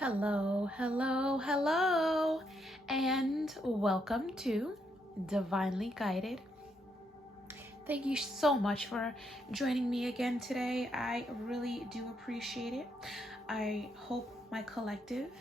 Hello, hello, hello, and welcome to Divinely Guided. Thank you so much for joining me again today. I really do appreciate it. I hope my collective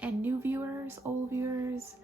and new viewers, old viewers,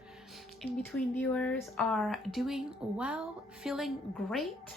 in between viewers are doing well, feeling great,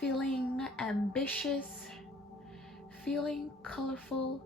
feeling ambitious, feeling colorful,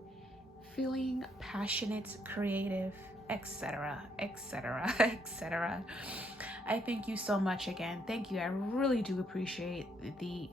feeling passionate, creative, etc., etc., etc. I thank you so much again. Thank you. I really do appreciate the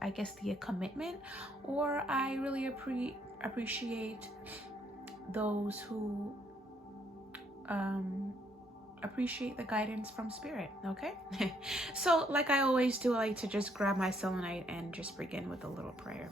I guess the commitment, or I really appreciate those who appreciate the guidance from spirit. Okay. So like I always do, I like to just grab my selenite and just begin with a little prayer.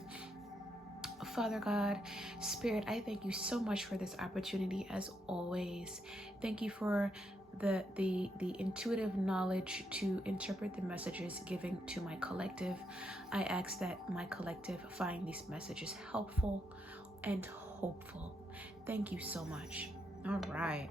Father God, Spirit, I thank you so much for this opportunity as always. Thank you for the intuitive knowledge to interpret the messages given to my collective. I ask that my collective find these messages helpful and hopeful. Thank you so much. All right.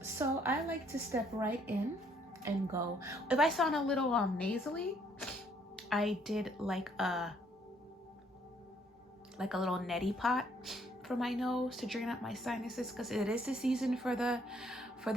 So I like to step right in and go. If I sound a little nasally, I did like a little neti pot for my nose to drain out my sinuses, because it is the season for the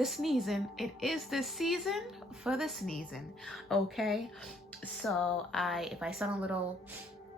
sneezing. It is the season for the sneezing. Okay, so if I sound a little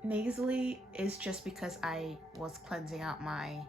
nasally, it's just because I was cleansing out my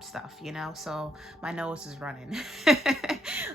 stuff, so my nose is running.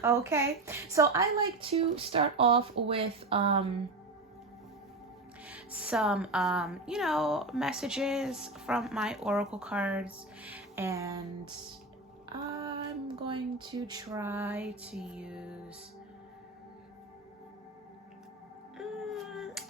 Okay, so I like to start off with some messages from my oracle cards, and I'm going to try to use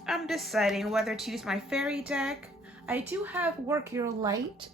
I'm deciding whether to use my fairy deck. I do have Work Your Light,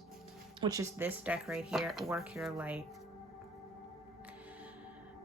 which is this deck right here, Work Your Light.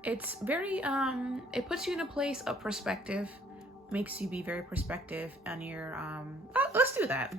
It's very it puts you in a place of perspective, makes you be very perspective on your let's do that.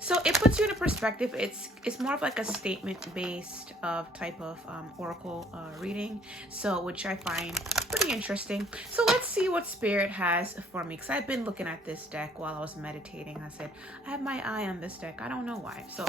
So it puts you in a perspective. It's more of like a statement based type of oracle reading, so which I find pretty interesting. So let's see what spirit has for me, because I've been looking at this deck while I was meditating. I said I have my eye on this deck, I don't know why. So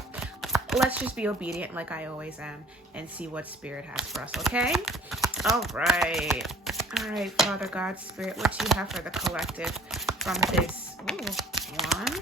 let's just be obedient like I always am and see what spirit has for us. Okay, all right, Father God, Spirit, what do you have for the collective from this? One.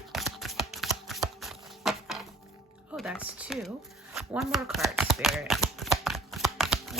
Oh, that's two. One more card, Spirit.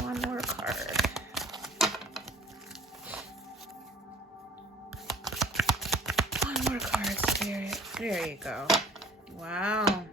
One more card. One more card, Spirit. There you go. Wow.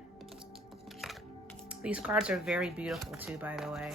These cards are very beautiful too, by the way.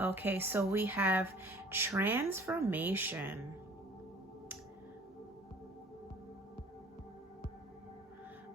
Okay, so we have transformation.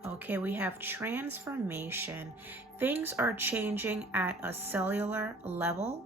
Okay, we have transformation. Things are changing at a cellular level.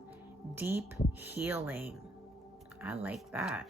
Deep healing. I like that.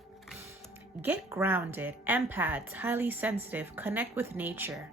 Get grounded. Empaths, highly sensitive. Connect with nature.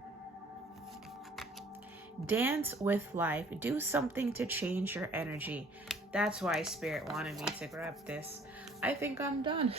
Dance with life. Do something to change your energy. That's why Spirit wanted me to grab this. I think I'm done.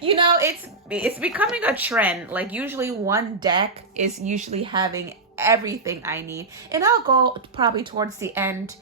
It's becoming a trend. Like usually one deck is usually having everything I need. And I'll go probably towards the end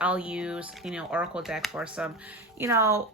I'll use, Oracle deck for some,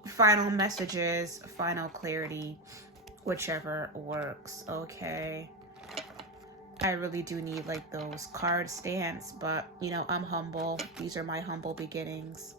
final messages, final clarity, whichever works. Okay. I really do need like those card stands, but I'm humble. These are my humble beginnings.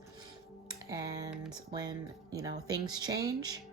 And when, things change,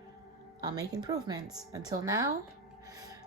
I'll make improvements. Until now,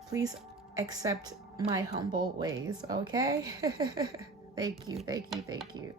please accept my humble ways, okay? Thank you, thank you, thank you.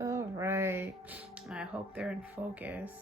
All right. I hope they're in focus.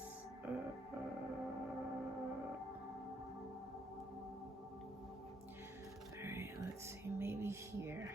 Let's see, maybe here.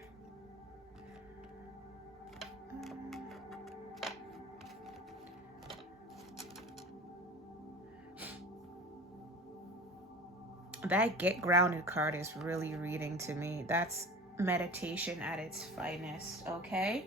That Get Grounded card is really reading to me. That's meditation at its finest. Okay.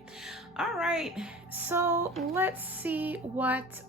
All right. So let's see what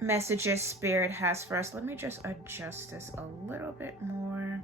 messages Spirit has for us. Let me just adjust this a little bit more.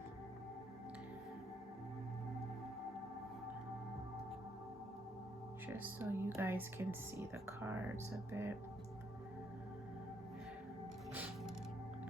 Just so you guys can see the cards a bit.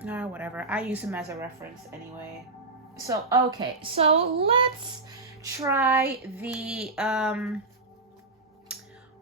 Or whatever. I use them as a reference anyway. So, okay. So let's try the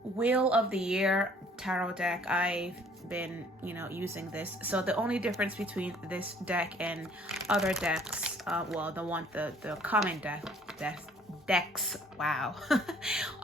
Wheel of the Year tarot deck. I've been, using this. So the only difference between this deck and other decks, the common decks, wow,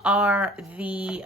are the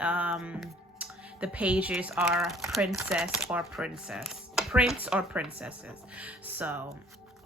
pages are princess or princess, prince or princesses. So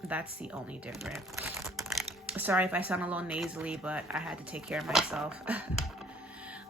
that's the only difference. Sorry if I sound a little nasally, but I had to take care of myself.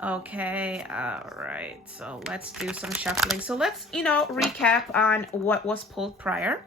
Okay, all right. So let's do some shuffling. So let's, recap on what was pulled prior.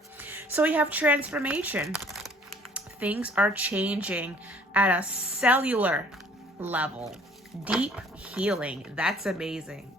So we have transformation. Things are changing at a cellular level. Deep healing. That's amazing.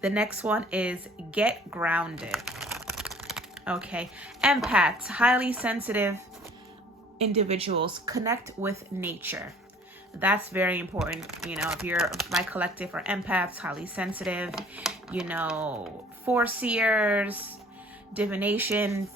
The next one is get grounded. Okay. Empaths, highly sensitive individuals, connect with nature. That's very important. If you're my collective or empaths, highly sensitive, foreseers, divination,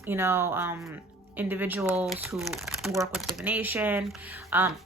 individuals who work with divination,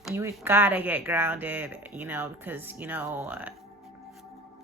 you gotta get grounded, because,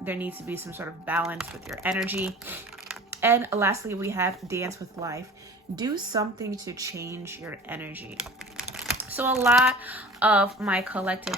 there needs to be some sort of balance with your energy. And lastly, we have dance with life. Do something to change your energy. So a lot of my collective,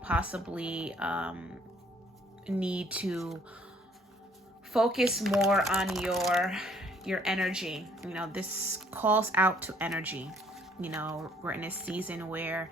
possibly need to focus more on your energy. This calls out to energy. We're in a season where,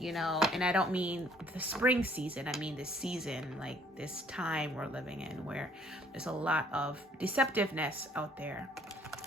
and I don't mean the spring season, I mean this season, like this time we're living in, where there's a lot of deceptiveness out there.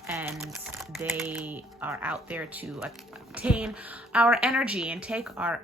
And they are out there to obtain our energy and take our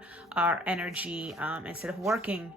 energy instead of working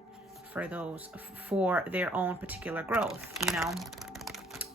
for their own particular growth,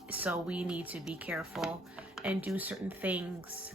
So we need to be careful and do certain things.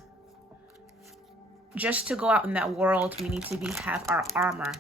Just to go out in that world, we need to have our armor,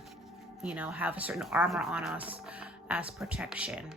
have a certain armor on us as protection,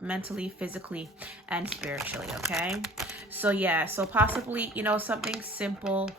mentally, physically, and spiritually. Okay. So yeah, so possibly, something simple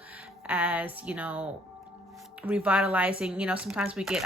as, revitalizing, sometimes we get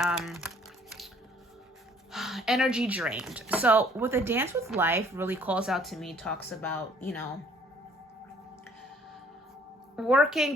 energy drained. So what the Dance with Life really calls out to me, talks about,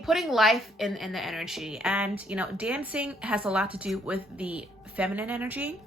putting life in the energy. And, dancing has a lot to do with the feminine energy.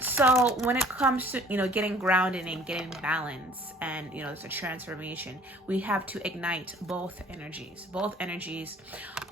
So when it comes to, getting grounded and getting balance and, it's a transformation, we have to ignite both energies. Both energies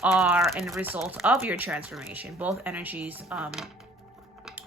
are a result of your transformation. Both energies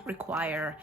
require,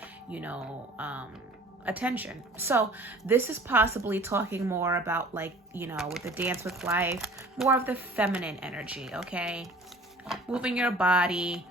attention. So this is possibly talking more about, like, with the Dance with Life, more of the feminine energy. Okay. Moving your body,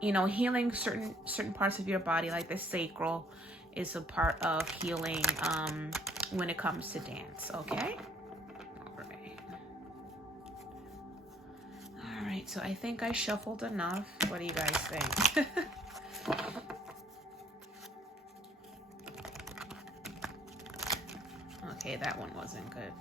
healing certain parts of your body, like the sacral is a part of healing when it comes to dance. Okay. All right. So I think I shuffled enough. What do you guys think? Okay, that one wasn't good.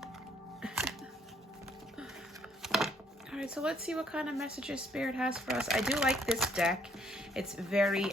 All right, so let's see what kind of messages Spirit has for us. I do like this deck. It's very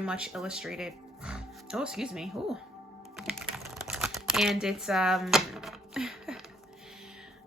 much illustrated. Oh, excuse me. Ooh. And it's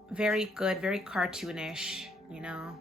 very good, very cartoonish.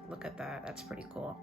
Look at that. That's pretty cool.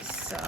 So,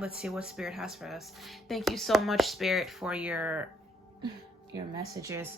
let's see what Spirit has for us. Thank you so much, Spirit, for your messages.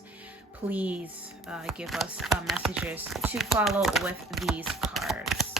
Please give us messages to follow with these cards.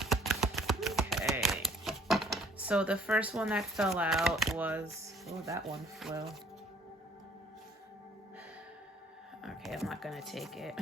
Okay. So the first one that fell out was, that one flew. Okay, I'm not gonna take it.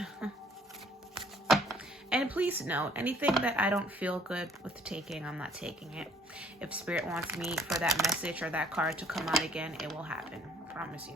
And please note, anything that I don't feel good with taking, I'm not taking it. If Spirit wants me for that message or that card to come out again, it will happen. I promise you.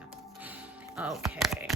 Okay.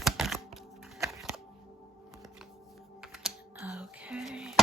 Okay.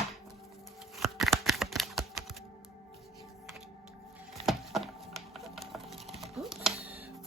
Oops.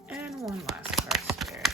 And one last card, Spirit.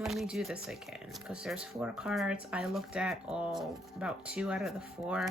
Let me do this again, because there's 4 cards. I looked at about 2 out of the 4.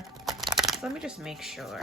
So let me just make sure.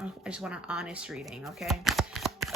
Oh, I just want an honest reading, okay?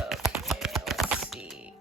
Okay, let's see.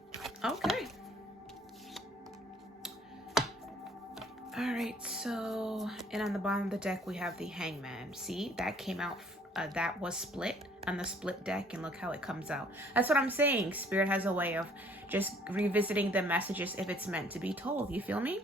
Okay. All right, so, and on the bottom of the deck, we have the Hangman. See, that came out, that was split on the split deck, and look how it comes out. That's what I'm saying. Spirit has a way of just revisiting the messages if it's meant to be told. You feel me?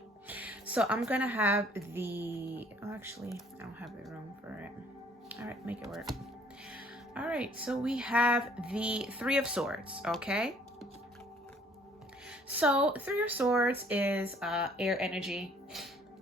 So I'm gonna have the, oh, actually, I don't have the room for it. All right, make it work. All right, so we have the 3 of Swords, okay? So 3 of Swords is air energy,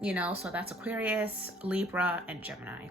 you know, so that's Aquarius, Libra, and Gemini.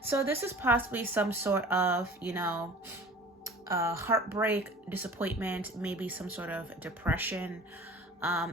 So this is possibly some sort of, you know, heartbreak, disappointment, maybe some sort of depression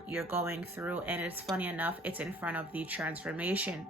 you're going through. And it's funny enough, it's in front of the transformation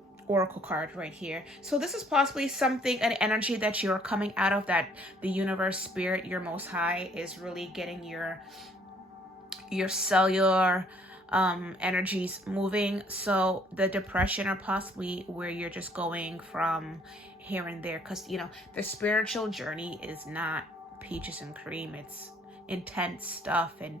oracle card right here. So this is possibly something, an energy that you're coming out of, that the universe, spirit, your most high is really getting your cellular energies moving. So the depression, or possibly where you're just going from here and there, because you know the spiritual journey is not peaches and cream. It's intense stuff, and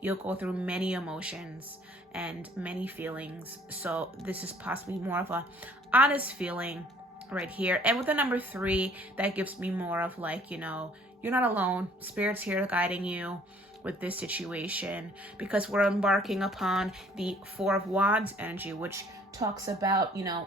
you'll go through many emotions and many feelings. So this is possibly more of a honest feeling right here. And with the number 3, that gives me more of like, you know, you're not alone. Spirit's here guiding you with this situation, because we're embarking upon the 4 of Wands energy, which talks about, you know,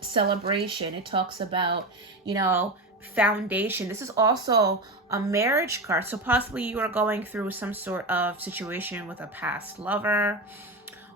celebration. It talks about, you know, foundation. This is also a marriage card. So possibly you are going through some sort of situation with a past lover,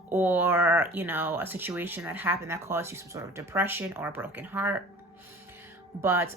or, you know, a situation that happened that caused you some sort of depression or a broken heart. But,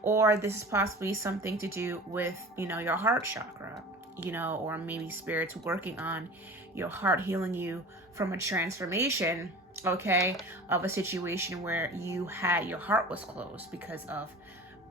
or this is possibly something to do with, you know, your heart chakra, you know, or maybe Spirit's working on your heart, healing you from a transformation, okay, of a situation where you had, your heart was closed because of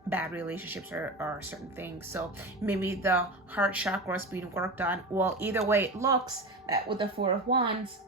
bad relationships or certain things. So maybe the heart chakra is being worked on. Well, either way it looks, that with the 4 of Wands,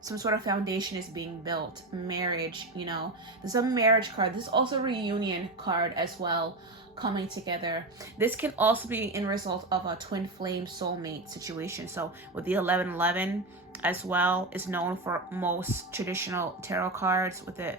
some sort of foundation is being built. Marriage, you know, there's a marriage card. This is also a reunion card as well, coming together. This can also be in result of a twin flame soulmate situation. So with the 1111 as well, is known for most traditional tarot cards with the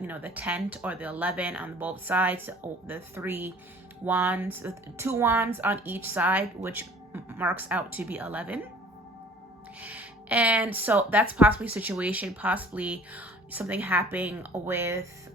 you know, the tent or the 11 on both sides, the 3 wands, 2 wands on each side, which marks out to be 11. And so that's possibly a situation, possibly something happening with,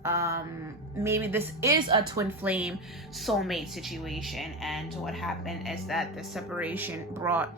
maybe this is a twin flame soulmate situation. And what happened is that the separation brought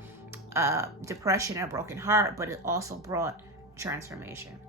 depression and a broken heart, but it also brought transformation.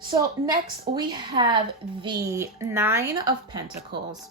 So next we have the 9 of Pentacles.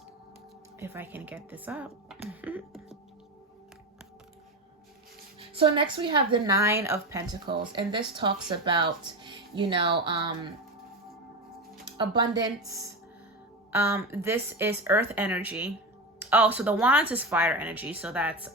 If I can get this up. So next we have the 9 of Pentacles, and this talks about, you know, abundance. This is earth energy. Oh, so the Wands is fire energy. So that's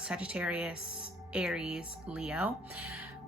Sagittarius, Aries, Leo.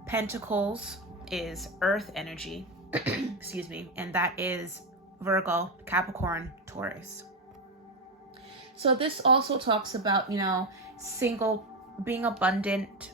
Pentacles is earth energy. Excuse me. And that is Virgo, Capricorn, Taurus. So this also talks about, you know, being abundant.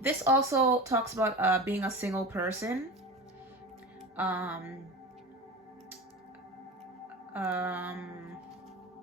This also talks about being a single person.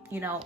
You know,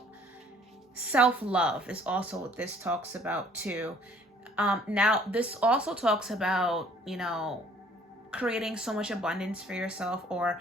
self-love is also what this talks about too. Now this also talks about, you know, creating so much abundance for yourself, or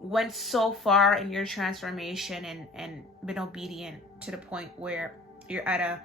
went so far in your transformation and been obedient to the point where you're at a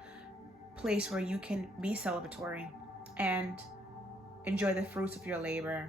place where you can be celebratory and enjoy the fruits of your labor.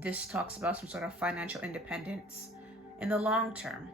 This talks about some sort of financial independence in the long term.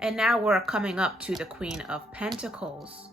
And now we're coming up to the Queen of Pentacles.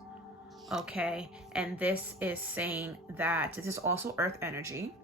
Okay, and this is saying that this is also earth energy,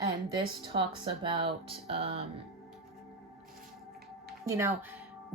and this talks about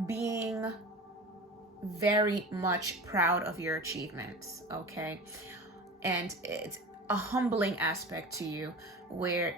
being very much proud of your achievements. Okay, and it's a humbling aspect to you where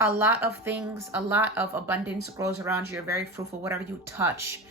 a lot of things, a lot of abundance grows around you. You're very fruitful. Whatever you touch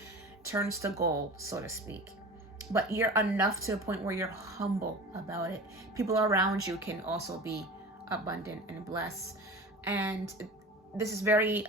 turns to gold, so to speak. But you're enough to the point where you're humble about it. People around you can also be abundant and blessed. And this is very,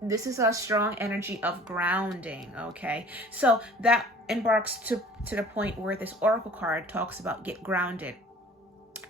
this is a strong energy of grounding, okay? So that embarks to the point where this oracle card talks about get grounded.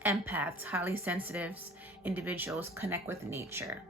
Empaths, highly sensitive individuals connect with nature,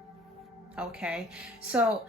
okay? So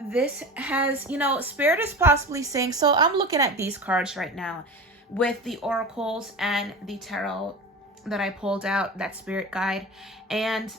this has, Spirit is possibly saying, so I'm looking at these cards right now with the oracles and the tarot that I pulled out, that Spirit guide, and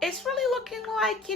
it's really looking like,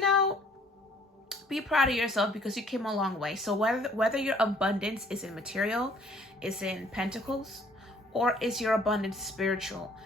be proud of yourself because you came a long way. So whether your abundance is in material, is in pentacles, or is your abundance spiritual,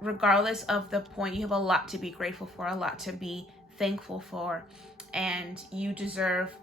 regardless of the point, you have a lot to be grateful for, a lot to be thankful for. And you deserve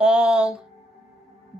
all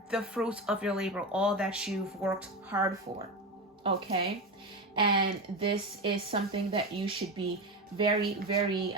the fruits of your labor, all that you've worked hard for, okay? And this is something that you should be very, very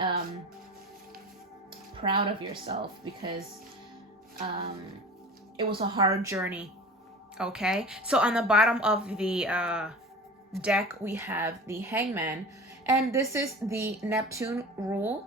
proud of yourself, because it was a hard journey, okay? So on the bottom of the deck, we have the Hangman, and this is the Neptune rule.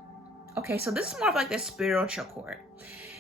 Okay, so this is more of like the spiritual court.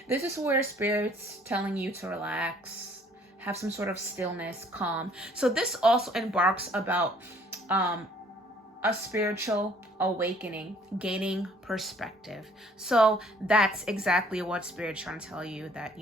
This is where Spirit's telling you to relax, have some sort of stillness, calm. So this also embarks about a spiritual awakening, gaining perspective. So that's exactly what Spirit's trying to tell you, that,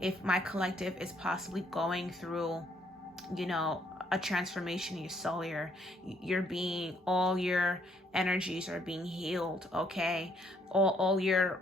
if my collective is possibly going through, a transformation in your soul, you're being, all your energies are being healed, okay? All your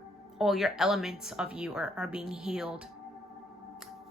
elements of you are being healed.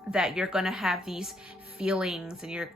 That you're gonna have these feelings, and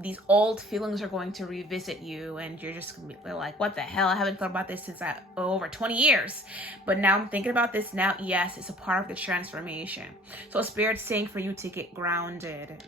these old feelings are going to revisit you, and you're just gonna be like, what the hell? I haven't thought about this since over 20 years. But now I'm thinking about this now. Yes, it's a part of the transformation. So Spirit's saying for you to get grounded,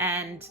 and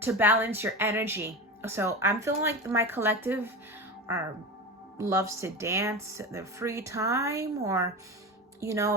to balance your energy. So I'm feeling like my collective loves to dance in their free time, or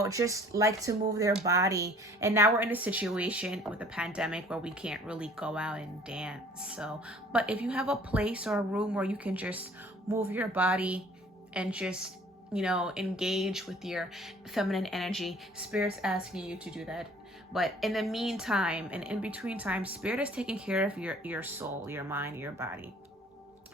just like to move their body. And now we're in a situation with a pandemic where we can't really go out and dance. So, but if you have a place or a room where you can just move your body and just, engage with your feminine energy, Spirit's asking you to do that. But in the meantime, and in between time, Spirit is taking care of your soul, your mind, your body.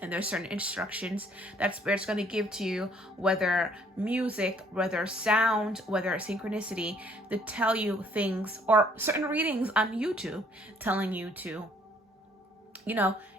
And there's certain instructions that Spirit's going to give to you, whether music, whether sound, whether synchronicity, to tell you things, or certain readings on YouTube telling you to,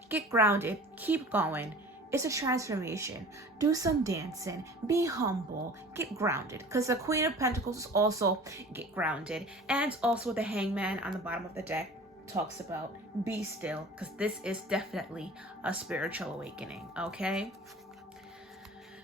get grounded, keep going. It's a transformation. Do some dancing, be humble, get grounded. Because the Queen of Pentacles is also get grounded. And also the Hangman on the bottom of the deck talks about be still, because this is definitely a spiritual awakening, okay?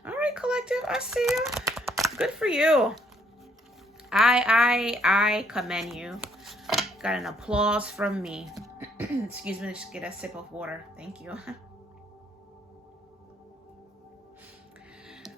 All right, collective, I see you. Good for you. I commend you. Got an applause from me. Excuse me, just get a sip of water. Thank you.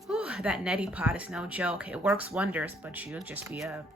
Whew, that neti pot is no joke. It works wonders, but you'll just be a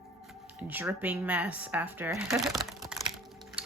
dripping mess after.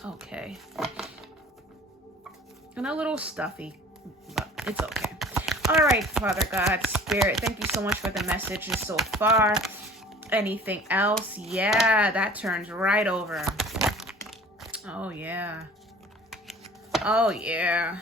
Okay. And a little stuffy, but it's okay. All right, Father God, Spirit, thank you so much for the messages so far. Anything else? Yeah, that turns right over. Oh, yeah. Oh, yeah.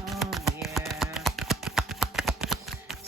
Oh, yeah.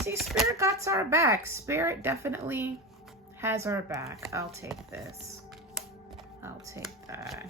See, Spirit got our back. Spirit definitely has our back. I'll take this. I'll take that.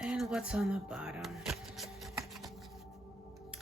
And what's on the bottom?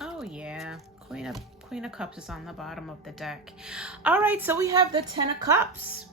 Oh, yeah. Queen of Cups is on the bottom of the deck. All right, so we have the Ten of Cups.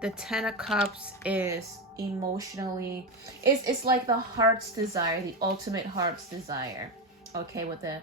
The Ten of Cups is emotionally, it's like the heart's desire, the ultimate heart's desire. Okay, with the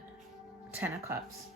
Ten of Cups.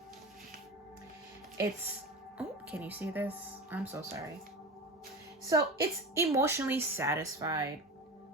It's, oh, can you see this? I'm so sorry. So it's emotionally satisfied.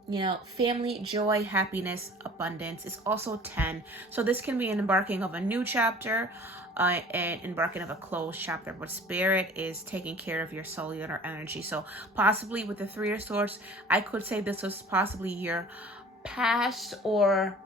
You know, family, joy, happiness, abundance. It's also 10. So this can be an embarking of a new chapter, and embarking of a closed chapter. But Spirit is taking care of your cellular energy. So possibly with the Three of Swords, I could say this was possibly your past or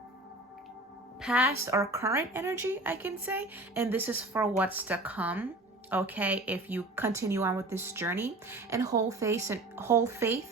current energy, I can say. And this is for what's to come. Okay, if you continue on with this journey and hold faith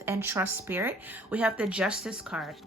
and trust Spirit. We have the Justice card.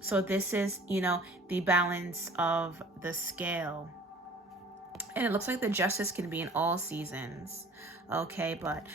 So this is, you know, the balance of the scale. And it looks like the Justice can be in all seasons. Okay, but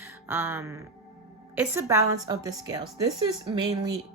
it's a balance of the scales. This is mainly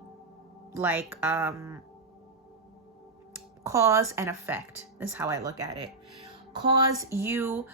like cause and effect. Is how I look at it. Cause, you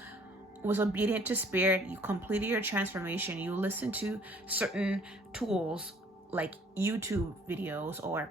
was obedient to Spirit, you completed your transformation, you listened to certain tools like YouTube videos or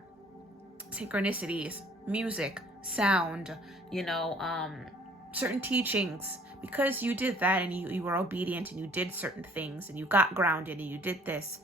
synchronicities, music, sound, you know, certain teachings. Because you did that and you were obedient and you did certain things and you got grounded and you did this,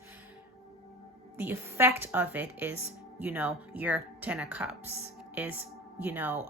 the effect of it is, you know, your Ten of Cups is, you know,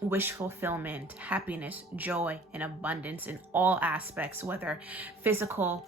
wish fulfillment, happiness, joy, and abundance in all aspects, whether physical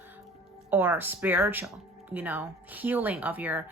or spiritual, you know, healing of your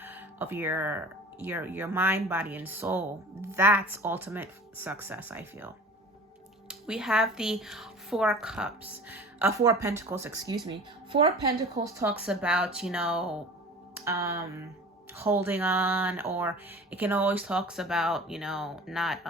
mind, body, and soul. That's ultimate success, I feel. We have the Four of Pentacles, excuse me. Four of Pentacles talks about, you know, holding on, or it can always talks about, you know, not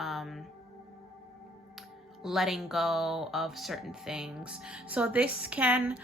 letting go of certain things. So this can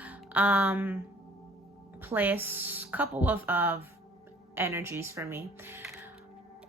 play a couple of energies for me.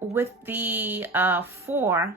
With the four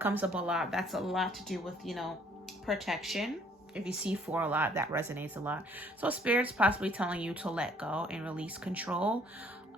comes up a lot. That's a lot to do with, you know, protection. If you see four a lot, that resonates a lot. So Spirit's possibly telling you to let go and release control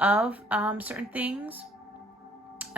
of certain things.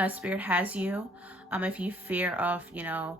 Spirit has you. If you fear of, you know,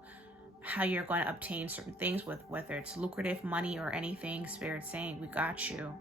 how you're going to obtain certain things, with whether it's lucrative money or anything, Spirit's saying, we got you.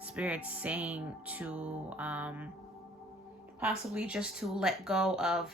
Spirit's saying to possibly just to let go of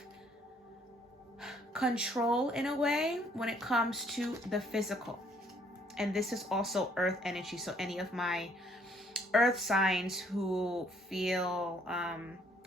control in a way when it comes to the physical. And this is also earth energy. So any of my earth signs who feel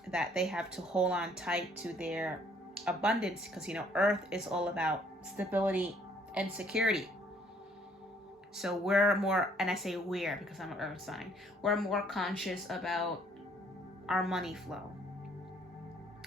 that they have to hold on tight to their abundance, because, you know, earth is all about stability and security. So we're more, and I say we're because I'm an earth sign, we're more conscious about our money flow.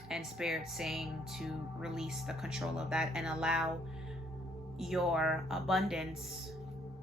And Spirit saying to release the control of that and allow your abundance,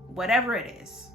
whatever it is,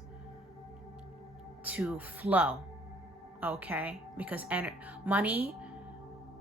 to flow. Okay? Because money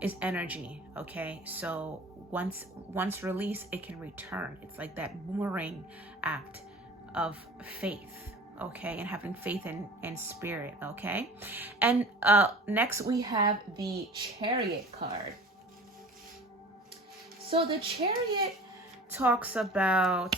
is energy. Okay? So once released, it can return. It's like that boomerang act of faith. Okay? And having faith in Spirit. Okay? And next we have the Chariot card. So the Chariot talks about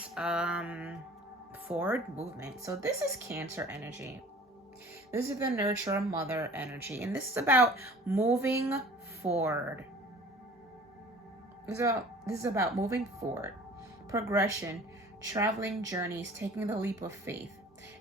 forward movement. So this is Cancer energy. This is the nurturer mother energy. And this is about moving forward. This is about moving forward. Progression, traveling journeys, taking the leap of faith,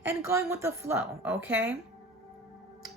and going with the flow, okay?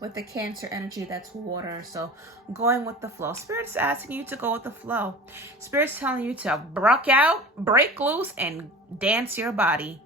With the Cancer energy, that's water. So going with the flow. Spirit's asking you to go with the flow. Spirit's telling you to break loose, and dance your body.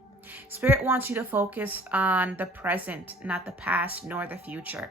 Spirit wants you to focus on the present, not the past nor the future.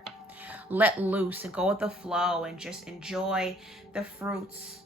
let loose and go with the flow and just enjoy the fruits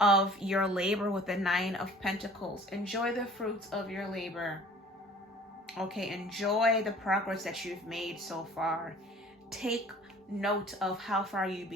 of your labor with the Nine of Pentacles. Enjoy the fruits of your labor. Okay, enjoy the progress that you've made so far. Take note of how far you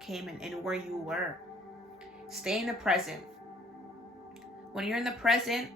came and where you were. Stay in the present. When you're in the present,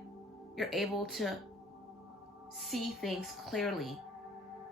you're able to see things clearly.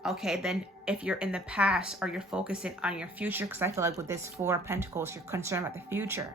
Okay, then if you're in the past or you're focusing on your future, because I feel like with this Four of Pentacles, you're concerned about the future.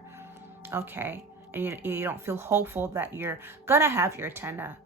Okay, and you don't feel hopeful that you're gonna have your 10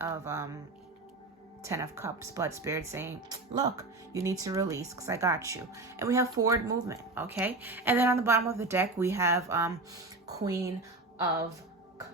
of Cups, but Spirit's saying, look, you need to release because I got you. And we have forward movement. Okay, and then on the bottom of the deck we have Queen of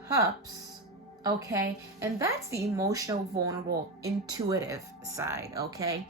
Cups. Okay, and that's the emotional, vulnerable, intuitive side. Okay,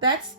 that's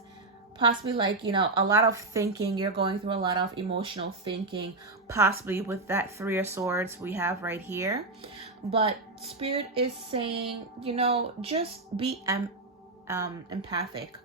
possibly like, a lot of thinking. You're going through a lot of emotional thinking, possibly with that Three of Swords we have right here. But Spirit is saying, just be empathic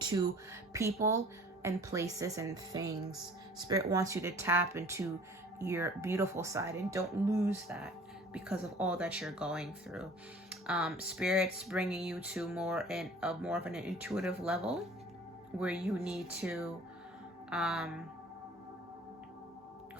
to people and places and things. Spirit wants you to tap into your beautiful side and don't lose that because of all that you're going through. Spirit's bringing you to more of an intuitive level where you need to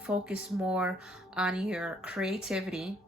focus more on your creativity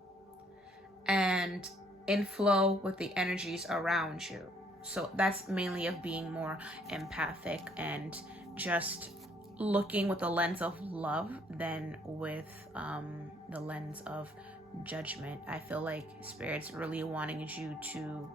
and in flow with the energies around you. So that's mainly of being more empathic and just looking with the lens of love than with the lens of judgment. I feel like Spirit's really wanting you to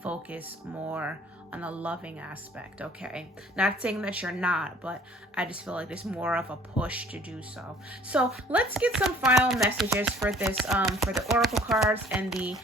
focus more on the loving aspect. Okay, not saying that you're not, but I just feel like there's more of a push to do so. So let's get some final messages for this for the oracle cards and the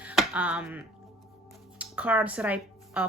cards that I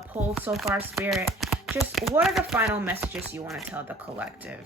pulled so far. Spirit, just what are the final messages you want to tell the collective?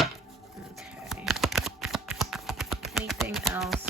Okay, anything else?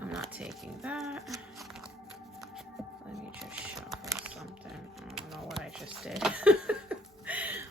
I'm not taking that. Let me just shuffle something. I don't know what I just did.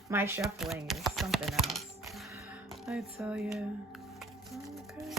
My shuffling is something else, I tell you. Okay.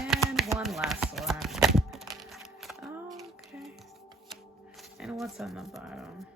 And one last one. Okay. And what's on the bottom?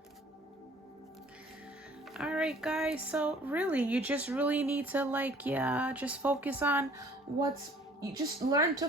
All right, guys. So really, you just really need to just focus on you just learn to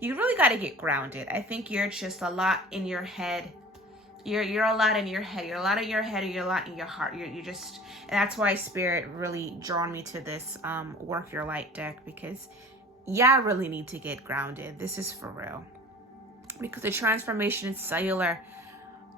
you really got to get grounded. I think you're just a lot in your head. You're a lot in your head. You're a lot in your head, or you're a lot in your heart. You just, and that's why Spirit really drawn me to this Work Your Light deck, because I really need to get grounded. This is for real. Because the transformation is cellular.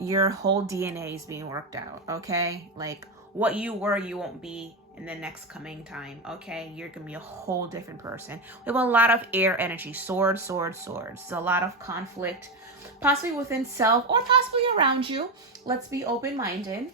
Your whole DNA is being worked out, okay? Like what you were, you won't be in the next coming time, okay? You're gonna be a whole different person. We have a lot of air energy, swords. There's a lot of conflict, possibly within self or possibly around you. Let's be open-minded.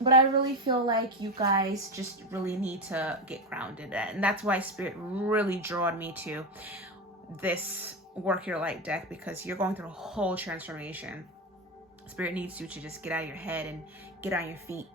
But I really feel like you guys just really need to get grounded. And that's why Spirit really drawn me to this Work Your Light deck, because you're going through a whole transformation. Spirit needs you to just get out of your head and get on your feet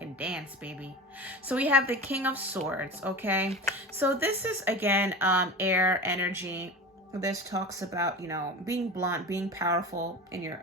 and dance, baby. So we have the King of Swords, okay? So this is, again, air energy. This talks about, being blunt, being powerful in your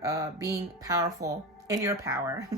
power.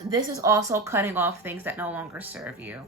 This is also cutting off things that no longer serve you,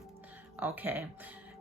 okay?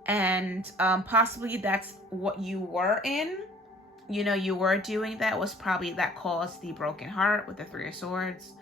And possibly that's what you were in. You were doing that was probably that caused the broken heart with the Three of Swords.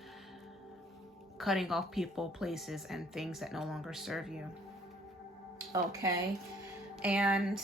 Cutting off people, places, and things that no longer serve you. Okay. And,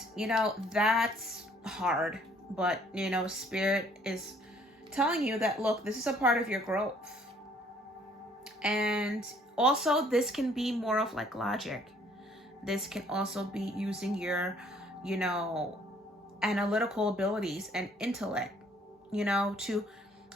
that's hard. But, Spirit is telling you that, look, this is a part of your growth. And also, this can be more of like logic. This can also be using your, analytical abilities and intellect, to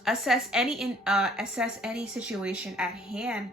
assess any situation at hand,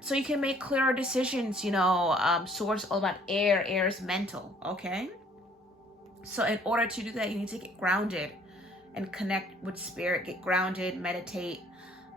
so you can make clearer decisions. Swords all about air. Air is mental, okay? So in order to do that, you need to get grounded. and connect with spirit, get grounded, meditate,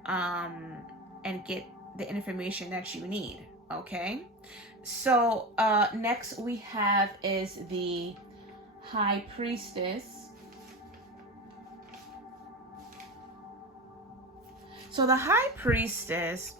and get the information that you need. Okay, so next we have is the High Priestess. So the High Priestess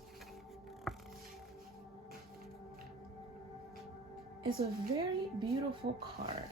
is a very beautiful card.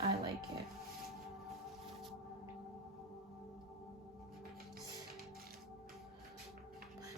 I like it.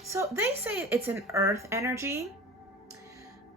So they say it's an earth energy.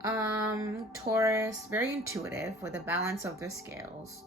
Taurus, very intuitive with a balance of their scales,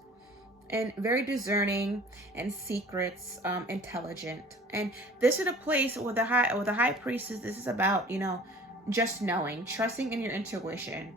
and very discerning and secrets, intelligent. And this is a place with the high priestess. This is about, you know, just knowing, trusting in your intuition,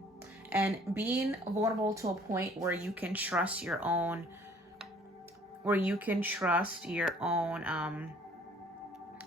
and being vulnerable to a point where you can trust your own,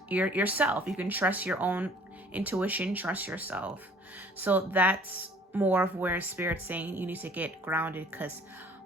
yourself. You can trust your own intuition, trust yourself. So that's more of where Spirit's saying you need to get grounded, because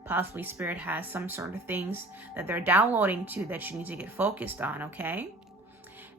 possibly Spirit has some sort of things that they're downloading to that you need to get focused on, okay?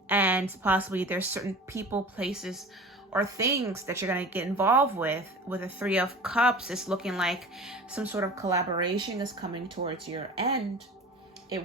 And possibly there's certain people, places, or things that you're going to get involved with. With the Three of Cups, it's looking like some sort of collaboration is coming towards your end.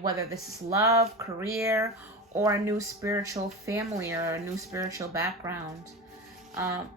Whether this is love, career, or a new spiritual family or a new spiritual background.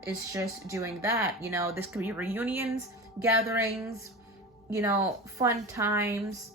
It's just doing that. You know, this could be reunions, gatherings, you know, fun times,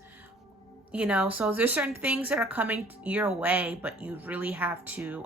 you know. So there's certain things that are coming your way, but you really have to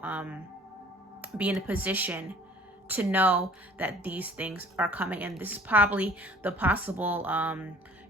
be in a position to know that these things are coming. And this is probably the possible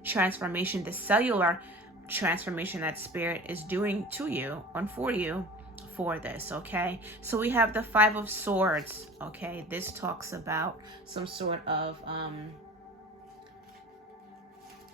transformation, the cellular transformation that Spirit is doing to you and for you for this. Okay, so we have the Five of Swords. Okay, this talks about some sort of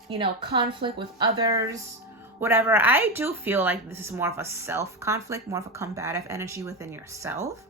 you know, conflict with others, whatever. I do feel like this is more of a self conflict, more of a combative energy within yourself,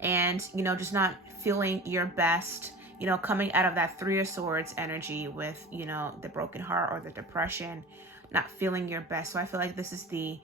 and you know, just not feeling your best, you know, coming out of that Three of Swords energy with, you know, the broken heart or the depression, not feeling your best. So I feel like this is the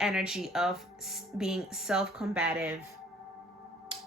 energy of being self-combative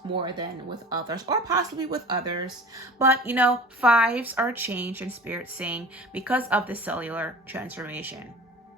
more than with others, or possibly with others. But you know, fives are change, and Spirit saying because of the cellular transformation,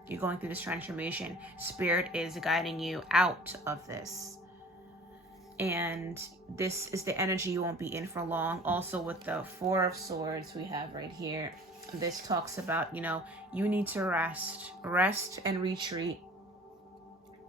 you're going through this transformation, Spirit is guiding you out of this. And this is the energy you won't be in for long. Also with the Four of Swords we have right here, this talks about, you know, you need to rest and retreat.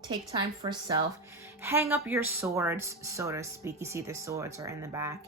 Take time for self. Hang up your swords, so to speak. You see the swords are in the back.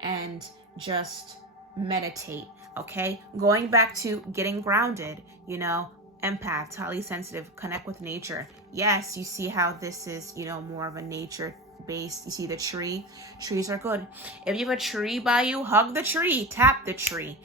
And just meditate, okay? Going back to getting grounded, you know, empath, highly sensitive, connect with nature. Yes, you see how this is, you know, more of a nature based. You see the tree. Trees are good. If you have a tree by you, hug the tree, tap the tree.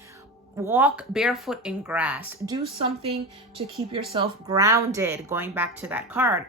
Walk barefoot in grass. Do something to keep yourself grounded. Going back to that card,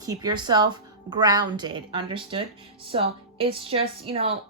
keep yourself grounded. Understood? So it's just, you know,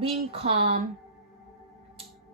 being calm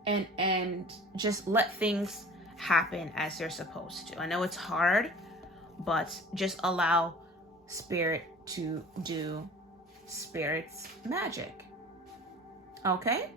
and just let things happen as they're supposed to. I know it's hard, but just allow Spirit to do Spirit's magic. Okay?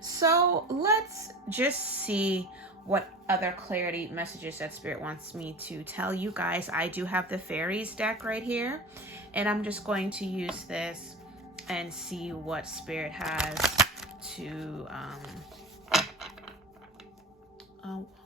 So let's just see what other clarity messages that Spirit wants me to tell you guys. I do have the Fairies deck right here, and I'm just going to use this and see what Spirit has to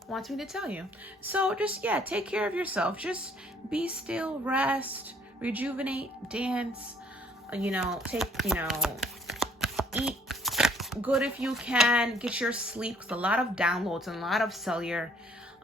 wants me to tell you. So just, yeah, take care of yourself. Just be still, rest, rejuvenate, dance, you know, eat good if you can, get your sleep. Cause a lot of downloads and a lot of cellular,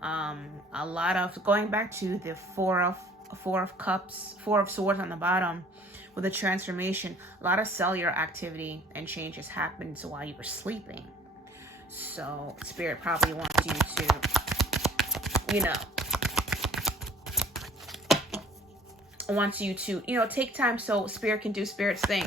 a lot of going back to the Four of Cups, Four of Swords on the bottom with the transformation. A lot of cellular activity and changes happened while you were sleeping. So Spirit probably wants you to, you know, take time so Spirit can do Spirit's thing.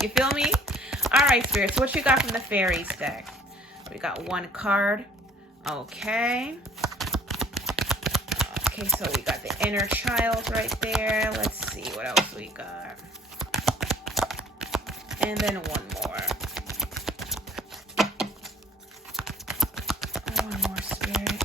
You feel me? All right, Spirit. So what you got from the Fairies deck? We got one card. Okay. Okay, so we got the inner child right there. Let's see what else we got. And then one more. One more, Spirit.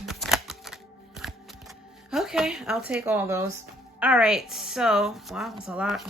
Okay, I'll take all those. All right, so, wow, that's a lot.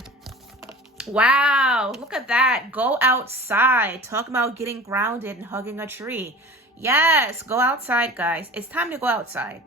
Wow, look at that. Go outside. Talk about getting grounded and hugging a tree. Yes, go outside, guys. It's time to go outside.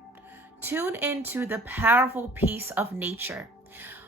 Tune into the powerful peace of nature,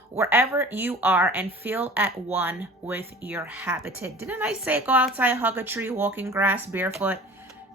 wherever you are, and feel at one with your habitat. Didn't I say go outside, hug a tree, walk in grass barefoot?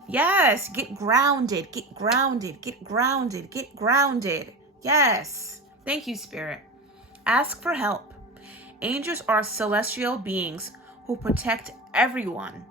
Yes, get grounded, get grounded, get grounded, get grounded. Yes. Thank you, Spirit. Ask for help. Angels are celestial beings who protect everyone.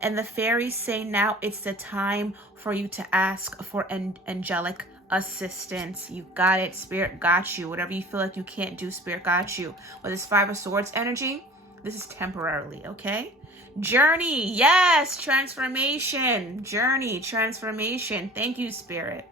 And the fairies say now it's the time for you to ask for angelic assistance. You got it. Spirit got you. Whatever you feel like you can't do, Spirit got you. With this Five of Swords energy, this is temporarily, okay? Journey. Yes. Transformation. Journey. Transformation. Thank you, Spirit.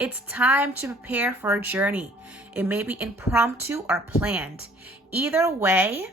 It's time to prepare for a journey. It may be impromptu or planned. Either way,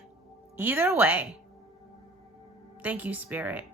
thank you, Spirit.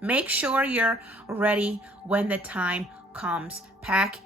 Make sure you're ready when the time comes. Pack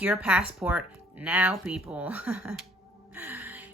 your passport now, people.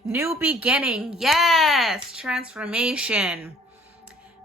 New beginning. Yes, transformation.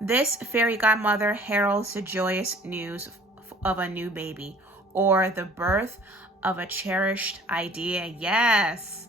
This fairy godmother heralds the joyous news of a new baby, or the birth of a cherished idea. Yes.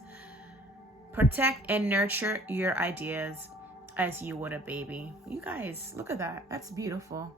Protect and nurture your ideas as you would a baby. You guys, look at that. That's beautiful.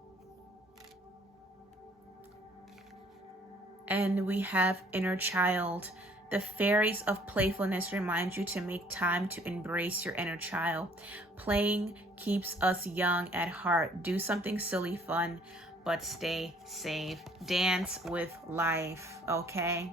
And we have inner child. The fairies of playfulness remind you to make time to embrace your inner child. Playing keeps us young at heart. Do something silly, fun, but stay safe. Dance with life, okay?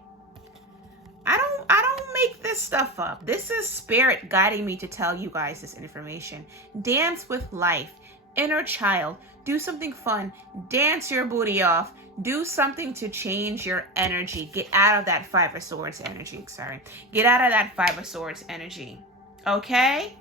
I don't make this stuff up. This is Spirit guiding me to tell you guys this information. Dance with life. Inner child. Do something fun. Dance your booty off. Do something to change your energy. Get out of that Five of Swords energy. Sorry. Get out of that Five of Swords energy. Okay?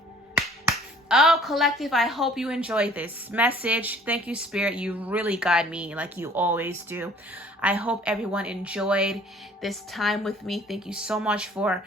Oh, collective, I hope you enjoyed this message. Thank you, Spirit. You really guide me like you always do. I hope everyone enjoyed this time with me. Thank you so much for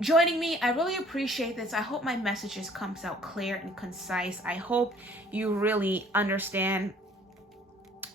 joining me. I really appreciate this. I hope my messages comes out clear and concise. I hope you really understand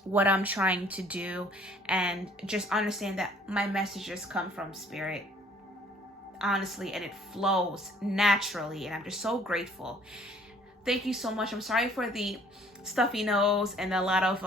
what I'm trying to do and just understand that my messages come from Spirit. Honestly, and it flows naturally, and I'm just so grateful. Thank you so much. I'm sorry for the stuffy nose and a lot of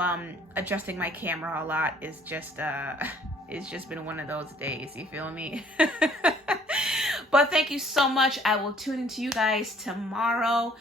adjusting my camera a lot. Is just it's just been one of those days, you feel me? But thank you so much. I will tune into you guys tomorrow,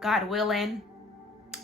God willing.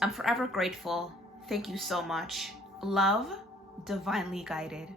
I'm forever grateful. Thank you so much. Love, divinely guided.